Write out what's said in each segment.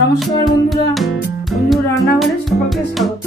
নমস্কার বন্ধুরা, বন্ধুর রান্নাঘরে সকলকে স্বাগত।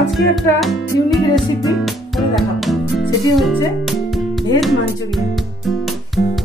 আজকে একটা ইউনিক রেসিপি করে দেখাবো, সেটি হচ্ছে ভেজ মাঞ্চুরিয়ান।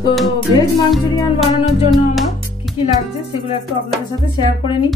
তো ভেজ মাঞ্চুরিয়ান বানানোর জন্য আমার কী কী লাগছে সেগুলো একটু আপনাদের সাথে শেয়ার করে নিই।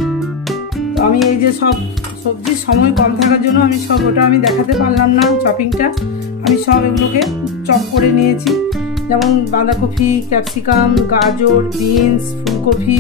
তো আমি এই যে সব সবজির সময় কম থাকার জন্য ওটা আমি দেখাতে পারলাম না। চপিংটা আমি সব এগুলোকে চপ করে নিয়েছি, যেমন বাঁধাকপি, ক্যাপসিকাম, গাজর, বিনস, ফুলকপি,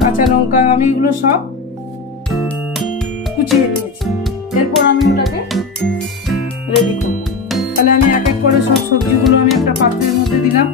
কাঁচা লঙ্কা, আমি এগুলো সব কুচিয়ে নিয়েছি। এরপর আমি ওটাকে রেডি করব। তাহলে আমি এক এক করে সব সবজিগুলো আমি একটা পাত্রের মধ্যে দিলাম।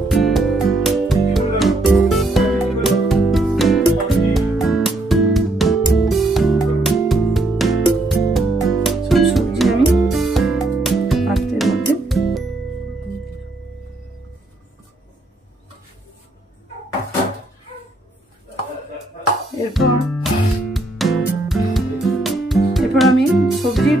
এরপর আমি সবজির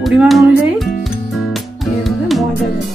পরিমাণ অনুযায়ী আমি এর মধ্যে ময়দা দেব।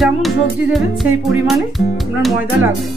যেমন সবজি দেবেন সেই পরিমাণে আপনার ময়দা লাগবে।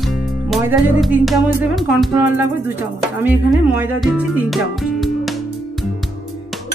ময়দা যদি 3 চামচ দেবেন, কর্নফ্লাওয়ার লাগবে 2 চামচ। আমি এখানে ময়দা দিচ্ছি 3 চামচ।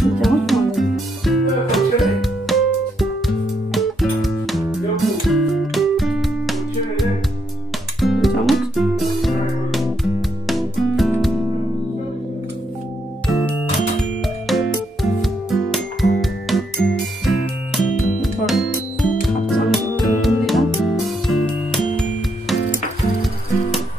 3 চামচ ময়দা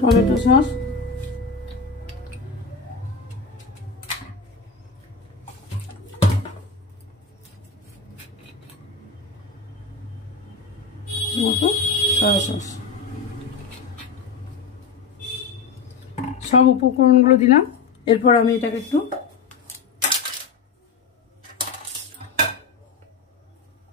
টমেটো সস, মতো সয়া সস, সব উপকরণগুলো দিলাম। এরপর আমি এটাকে একটু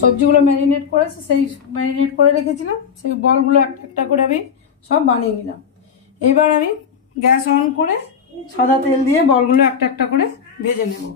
সবজিগুলো ম্যারিনেট করেছে, ম্যারিনেট করে রেখেছিলাম, সেই বলগুলো একটা একটা করে আমি সব বানিয়ে নিলাম। এবার আমি গ্যাস অন করে সাদা তেল দিয়ে বলগুলো একটা একটা করে ভেজে নেব।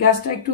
গ্যাসটা একটু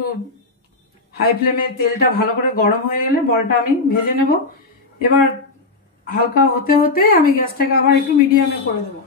হাই ফ্লেমে, তেলটা ভালো করে গরম হয়ে গেলে বলটা আমি ভেজে নেব। এবার হালকা হতে হতে আমি গ্যাসটাকে আবার একটু মিডিয়ামে করে দেব।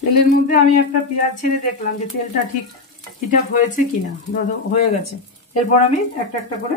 তেলের মধ্যে আমি একটা পেঁয়াজ ছেড়ে দেখলাম যে তেলটা ঠিক হিট আপ হয়েছে কিনা। হয়ে গেছে। এরপর আমি একটা একটা করে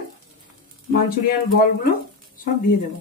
মাঞ্চুরিয়ান বলগুলো সব দিয়ে দেবো।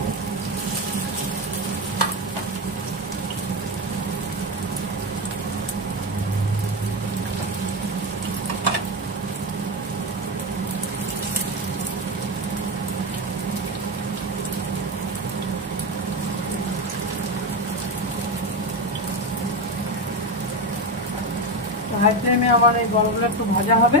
হাই ফ্লেমে আবার এই বলগুলো একটু ভাজা হবে।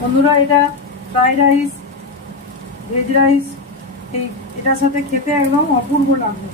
বন্ধুরা, এটা ফ্রাইড রাইস, ভেজ রাইস, এটার সাথে খেতে একদম অপূর্ব লাগবে।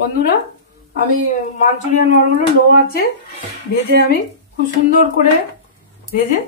বন্ধুরা, আমি মাঞ্চুরিয়ান বলগুলো লো আছে ভেজে আমি খুব সুন্দর করে ভেজে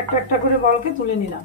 একটা একটা করে বলকে তুলে নিলাম।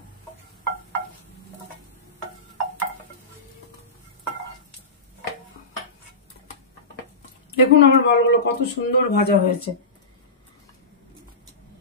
দেখুন আমার বলগুলো কত সুন্দর ভাজা হয়েছে।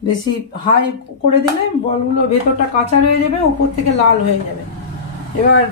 বেশি হাই করে দিলে বলগুলো ভেতরটা কাঁচা রয়ে যাবে, উপর থেকে লাল হয়ে যাবে। এবার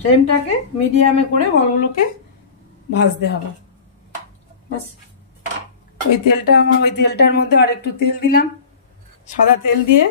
ফ্লেমটাকে মিডিয়ামে করে বলগুলোকে ভাজতে হবে। বাস ওই তেলটার মধ্যে আর একটু তেল দিলাম, সাদা তেল দিয়ে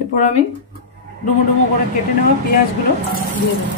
এরপর আমি ডুমো ডুমো করে কেটে নেওয়া পেঁয়াজগুলো দিয়ে দেবো।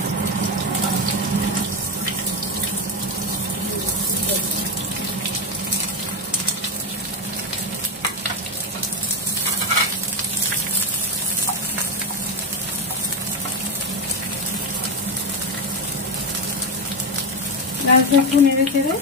লালটা একটু নেড়ে চেড়ে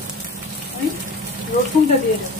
আমি রসুনটা দিয়ে দেবো।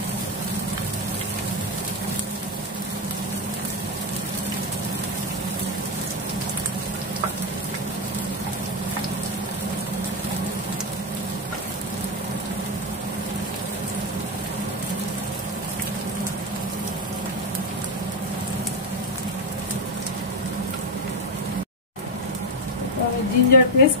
জিঞ্জার পেস্ট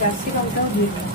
ক্যাপসিকামটাও দিয়ে দেবো।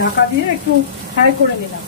ঢাকা দিয়ে একটু ফ্রাই করে নিলাম,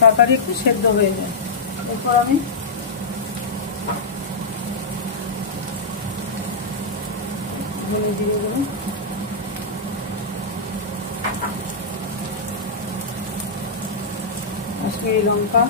তাড়াতাড়ি একটু সেদ্ধ হয়ে যায়। এরপর আমি দিয়ে দেবো কাশ্মীরি লঙ্কা,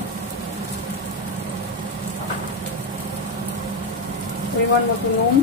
পরিমাণ মতো নুন,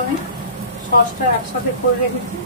আমি সসটা একসাথে করে রেখেছি।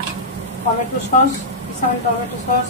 Tomato sauce, Kissan tomato sauce,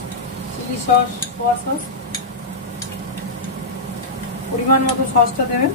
chilli sauce, soya sauce, পরিমাণ মতো সসটা দেবেন।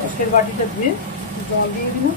সসের বাটিটা ধুয়ে জল দিয়ে দিলাম।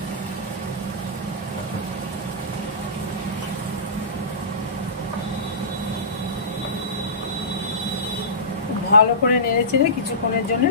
ভালো করে নেড়ে চেড়ে কিছুক্ষণের জন্য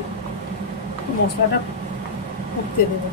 মশলাটা ফুটতে দেব।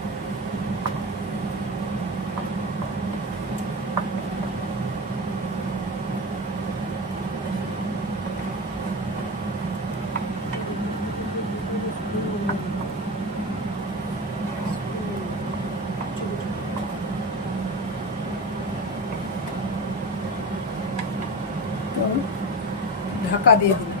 ঢাকা দিয়ে দিলাম।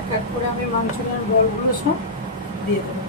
এক এক করে আমি মাঞ্চুরিয়ান বলগুলো সব দিয়ে দেবো।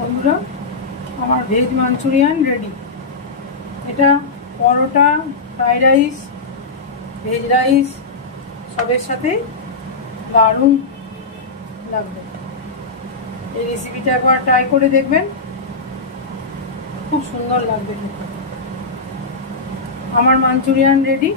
বন্ধুরা, আমার ভেজ মাঞ্চুরিয়ান রেডি। এটা পরোটা, ফ্রাইড রাইস, ভেজ রাইস সবের সাথে দারুণ লাগবে। এই রেসিপিটা একবার ট্রাই করে দেখবেন, খুব সুন্দর লাগবে। আমার মাঞ্চুরিয়ান রেডি।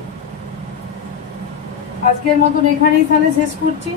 আজকের মতন এখানেই তাহলে শেষ করছি।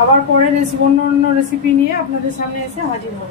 আবার পরে অন্য অন্য রেসিপি নিয়ে আপনাদের সামনে এসে হাজির হব।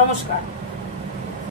নমস্কার।